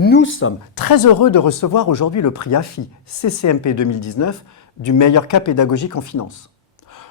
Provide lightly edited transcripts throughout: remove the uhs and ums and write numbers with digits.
Nous sommes très heureux de recevoir aujourd'hui le prix AFI CCMP 2019 du meilleur cas pédagogique en finance.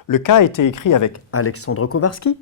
Le cas a été écrit avec Alexandre Kowarski,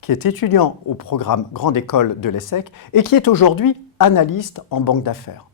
qui est étudiant au programme Grande École de l'ESSEC et qui est aujourd'hui analyste en banque d'affaires.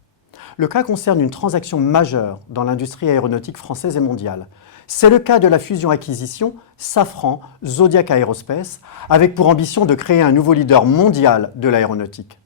Le cas concerne une transaction majeure dans l'industrie aéronautique française et mondiale. C'est le cas de la fusion-acquisition Safran Zodiac Aerospace, avec pour ambition de créer un nouveau leader mondial de l'aéronautique.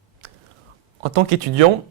En tant qu'étudiant,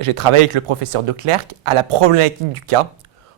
j'ai travaillé avec le professeur Declercq à la problématique du cas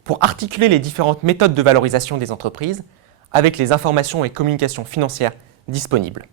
pour articuler les différentes méthodes de valorisation des entreprises avec les informations et communications financières disponibles.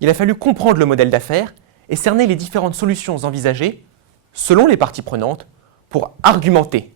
Il a fallu comprendre le modèle d'affaires et cerner les différentes solutions envisagées selon les parties prenantes pour argumenter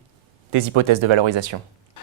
des hypothèses de valorisation.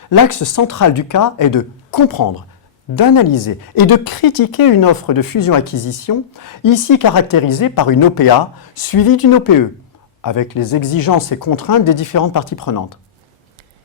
L'axe central du cas est de comprendre, d'analyser et de critiquer une offre de fusion-acquisition, ici caractérisée par une OPA suivie d'une OPE, avec les exigences et contraintes des différentes parties prenantes.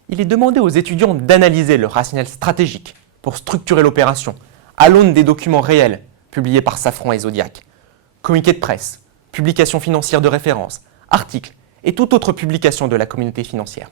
Il est demandé aux étudiants d'analyser le rationnel stratégique pour structurer l'opération à l'aune des documents réels publiés par Safran et Zodiac, communiqués de presse, publications financières de référence, articles et toute autre publication de la communauté financière.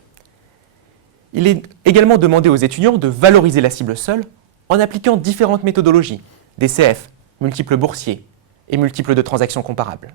Il est également demandé aux étudiants de valoriser la cible seule en appliquant différentes méthodologies, DCF, multiples boursiers et multiples de transactions comparables.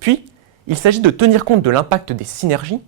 Puis, il s'agit de tenir compte de l'impact des synergies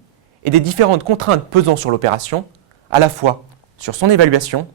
et des différentes contraintes pesant sur l'opération, à la fois sur son évaluation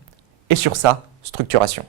et sur sa structuration.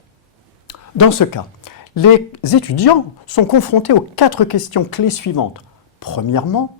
Dans ce cas, les étudiants sont confrontés aux 4 questions clés suivantes. Premièrement,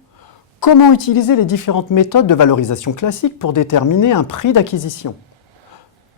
comment utiliser les différentes méthodes de valorisation classiques pour déterminer un prix d'acquisition?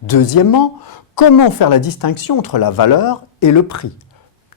Deuxièmement, comment faire la distinction entre la valeur et le prix?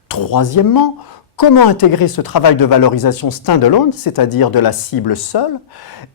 Troisièmement, comment intégrer ce travail de valorisation standalone, c'est-à-dire de la cible seule,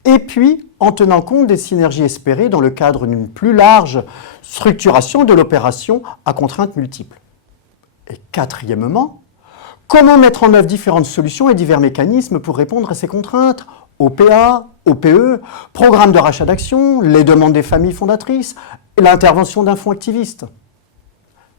et puis en tenant compte des synergies espérées dans le cadre d'une plus large structuration de l'opération à contraintes multiples. Et quatrièmement, comment mettre en œuvre différentes solutions et divers mécanismes pour répondre à ces contraintes? OPA, OPE, programme de rachat d'actions, les demandes des familles fondatrices, et l'intervention d'un fonds activiste.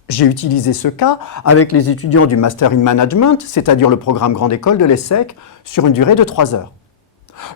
J'ai utilisé ce cas avec les étudiants du Master in Management, c'est-à-dire le programme Grande École de l'ESSEC, sur une durée de 3 heures.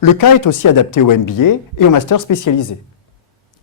Le cas est aussi adapté au MBA et au Master spécialisé.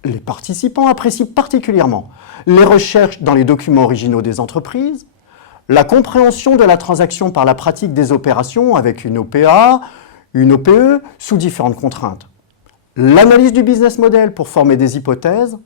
Les participants apprécient particulièrement les recherches dans les documents originaux des entreprises, la compréhension de la transaction par la pratique des opérations avec une OPA, une OPE sous différentes contraintes, l'analyse du business model pour former des hypothèses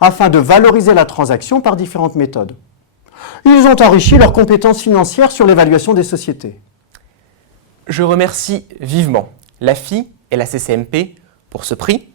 afin de valoriser la transaction par différentes méthodes. Ils ont enrichi leurs compétences financières sur l'évaluation des sociétés. Je remercie vivement l'AFI et la CCMP pour ce prix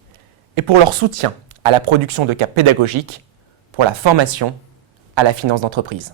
et pour leur soutien à la production de cas pédagogiques pour la formation à la finance d'entreprise.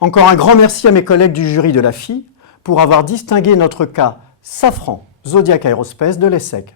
Encore un grand merci à mes collègues du jury de l'AFI pour avoir distingué notre cas Safran Zodiac Aerospace de l'ESSEC.